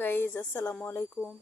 Guys আসসালামু আলাইকুম।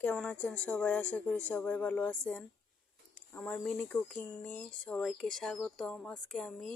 কেমন আছেন সবাই? আশা করি সবাই ভালো আছেন। আমার মিনি কুকিং নিয়ে সবাইকে স্বাগতম। আজকে আমি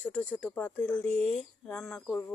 ছোট ছোট পাতিল দিয়ে রান্না করব।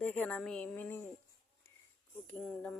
দেখেন আমি মিনি কুকিংটা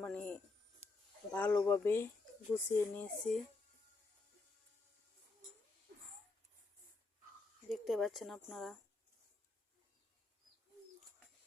ভালোভাবে গুছিয়ে নিয়েছি, দেখতে পাচ্ছেন আপনারা।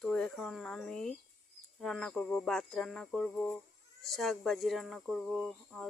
তো এখন আমি রান্না করব, ভাত রান্না করব, শাক ভাজি রান্না করব, আর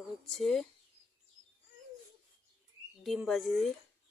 ডিম ভাজি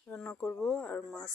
রান্না করব আর মাছ।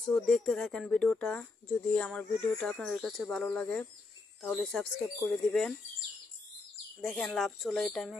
সো দেখতে থাকেন ভিডিওটা। যদি আমার ভিডিওটা আপনাদের কাছে ভালো লাগে তাহলে সাবস্ক্রাইব করে দিবেন। দেখেন লাভ চলে, এটা আমি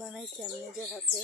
বানাইছি আমি নিজের হাতে।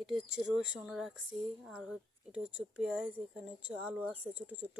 এটা হচ্ছে রসুন রাখছি, আর এটা হচ্ছে পেঁয়াজ, এখানে হচ্ছে আলু আছে ছোট ছোট,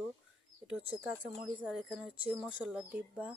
এটা হচ্ছে কাঁচামরিচ, আর এখানে হচ্ছে মশলার ডিব্বা,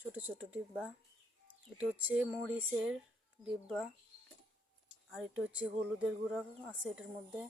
ছোট ছোট ডিব্বা, এটা হচ্ছে মরিচের ডিব্বা, আর এটা হচ্ছে হলুদের গুঁড়া আছে এটার মধ্যে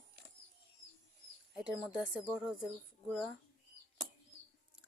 আছে বড় হলুদের গুঁড়া,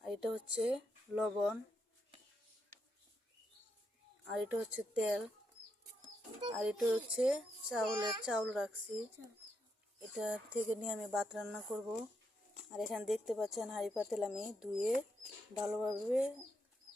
আর এটা হচ্ছে লবণ, আর এটা হচ্ছে তেল, আর এটা হচ্ছে চাউল রাখছি। এটা থেকে নিয়ে আমি ভাত রান্না করব। আর এখানে দেখতে পাচ্ছেন হাঁড়ি পাতিল আমি ধুয়ে ভালোভাবে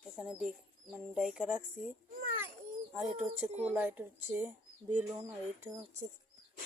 এখানে ডাইকা রাখছি। আর এটা হচ্ছে কোলা, এটা হচ্ছে বেলুন, আর এটা হচ্ছে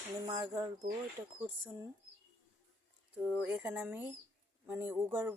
আমি মার গালবো, এটা খুরসুন। তো এখানে আমি উগার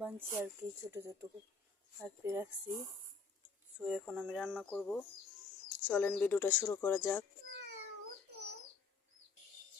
বানছি আর কি, ছোটো ছোটো আঁকড়ে রাখছি। তো এখন আমি রান্না করব। চলেন ভিডিওটা শুরু করা যাক।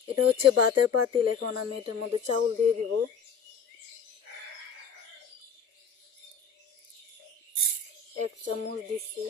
এটা হচ্ছে ভাতের পাতিল, এখন আমি এটার মধ্যে চাউল দিয়ে দিব। এক চামচ দিচ্ছি।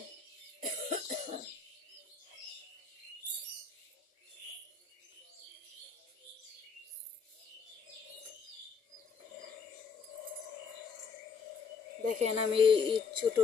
দেখেন আমি এই ছোট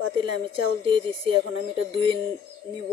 পাতিলে আমি চাউল দিয়ে দিচ্ছি, এখন আমি এটা ধুয়ে নিব।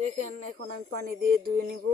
দেখেন এখন আমি পানি দিয়ে ধুয়ে নিব।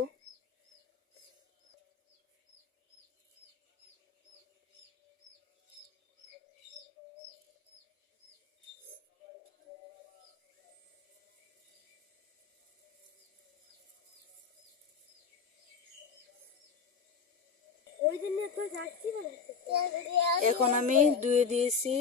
এখন আমি ধুয়ে দিয়েছি।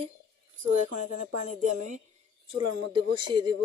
তো এখন এখানে পানি দিয়ে আমি চুলার মধ্যে বসিয়ে দিব।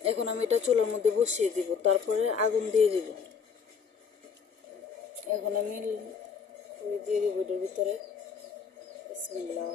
এখন আমি এটা চুলার মধ্যে বসিয়ে দিব, তারপরে আগুন দিয়ে দিব। এখন আমি দিয়ে দিব এটার ভিতরে। বিসমিল্লাহ।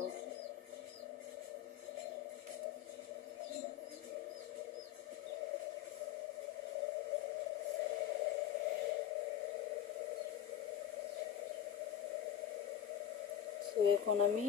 তো এখন আমি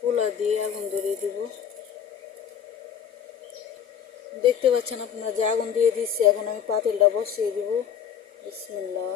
পোলা দিয়ে আগুন ধরিয়ে দিব। দেখতে পাচ্ছেন আপনারা যে আগুন দিয়ে দিচ্ছি। এখন আমি পাতিলটা বসিয়ে দিব। বিসমিল্লাহ।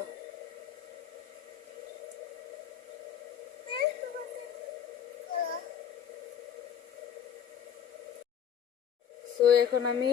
তো এখন আমি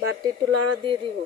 ভাতটা একটু লাড়া দিয়ে দিব।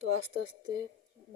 তো আস্তে আস্তে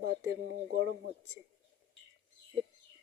ভাতের মুখ গরম হচ্ছে,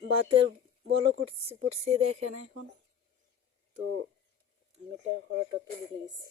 ভাতের বলক পড়ছে দেখেন এখন। তো আমি এটা কড়াটা তুলে নিয়েছি।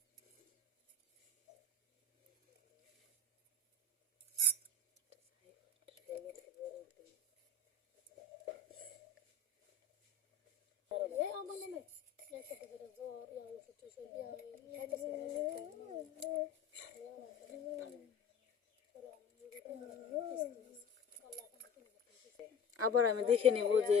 আবার আমি দেখে নিব যে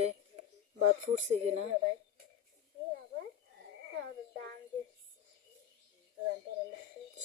ভাত ফুটছে কিনা।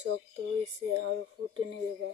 শক্ত হয়েছে, আরো ফুটে নেবে বা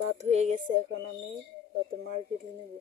ভাত হয়ে গেছে। এখন আমি ভাতের মার্কেট নেব।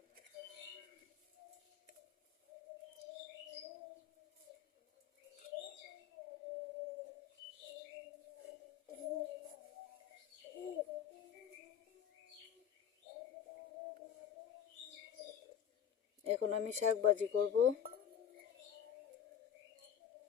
এখন আমি শাক ভাজি করব।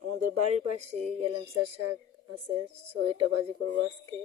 আমাদের বাড়ির পাশে এলেমসার শাক আছে, সো এটা ভাজি করবো আজকে।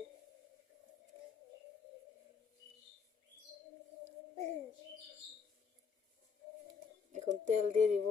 এখন তেল দিয়ে দিব।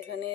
এখানে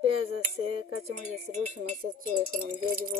পেঁয়াজ আছে, কাঁচামরিচ আছে, রসুন আছে, তো এখন আমি দিয়ে দিব।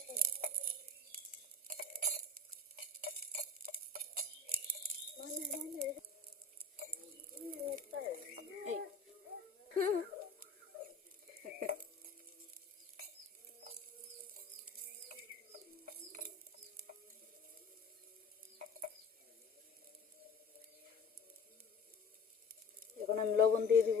এখন আমি লবণ দিয়ে দিব।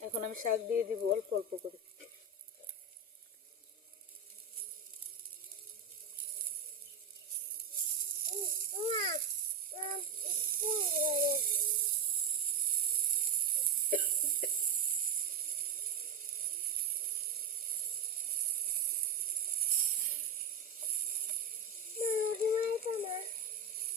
এখন আমি শাক দিয়ে দিব অল্প অল্প করে।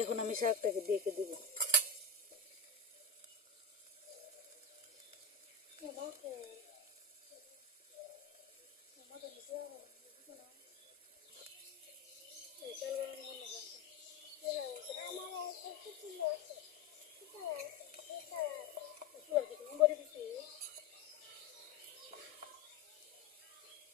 এখন আমি শাকটাকে দেখে দিব।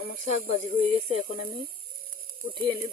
আমার শাক ভাজি হয়ে গেছে। এখন আমি উঠিয়ে নেব।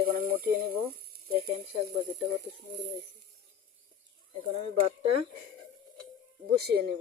এখন আমি উঠিয়ে নেব। দেখেন শাক ভাজিটা কত সুন্দর হয়েছে। এখন আমি ভাতটা বসিয়ে নেব।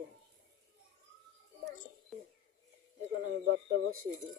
এখন আমি ভাতটা বসিয়ে দিই।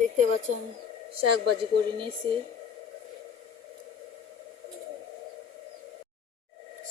দেখতে পাচ্ছেন শাক ভাজি করে নিয়েছি।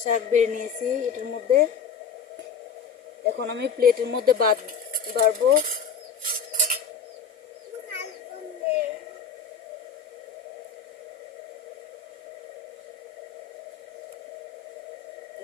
শাক বেড়ে নিয়েছি এটার মধ্যে। এখন আমি প্লেটের মধ্যে ভাত বাড়বো।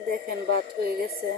দেখেন ভাত হয়ে গেছে।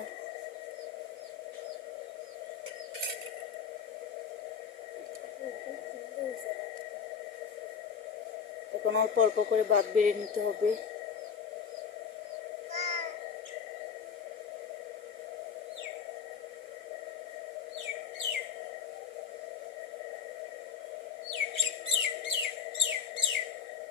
এখন অল্প অল্প করে ভাত বেড়ে নিতে হবে।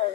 আর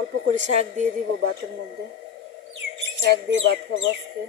অল্প করে শাক দিয়ে দিব ভাতের মধ্যে, শাক দিয়ে ভাত খাবো আজকে।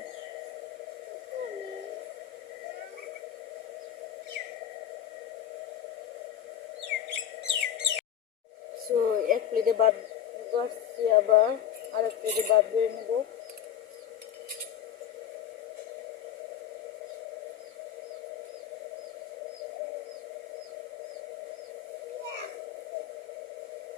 সো এক প্লেটে ভাত বাড়ছি, আবার আর এক প্লেটে ভাত বেড়ে নেবো।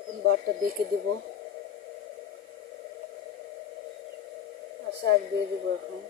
এখন ভাতটা ডেকে দেব আর শাক দিয়ে দেবো এখন।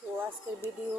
তো আজকের ভিডিও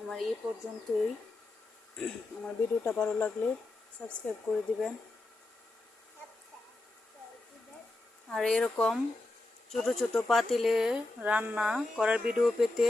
আমার এই পর্যন্তই। আমার ভিডিওটা ভালো লাগলে সাবস্ক্রাইব করে দিবেন, আর এরকম ছোট ছোট পাতিলে রান্না করার ভিডিও পেতে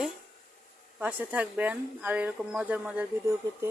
পাশে থাকবেন, আর এরকম মজার মজার ভিডিও পেতে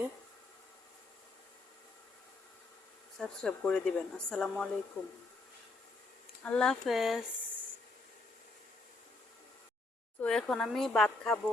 সাবস্ক্রাইব করে দিবেন। আসসালামু আলাইকুম, আল্লাহ হাফেজ। তো এখন আমি ভাত খাবো।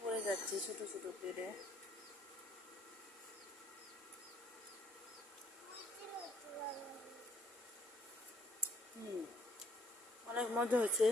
পড়ে যাচ্ছি ছোট ছোট পেড়ে। অনেক মজা হয়েছে।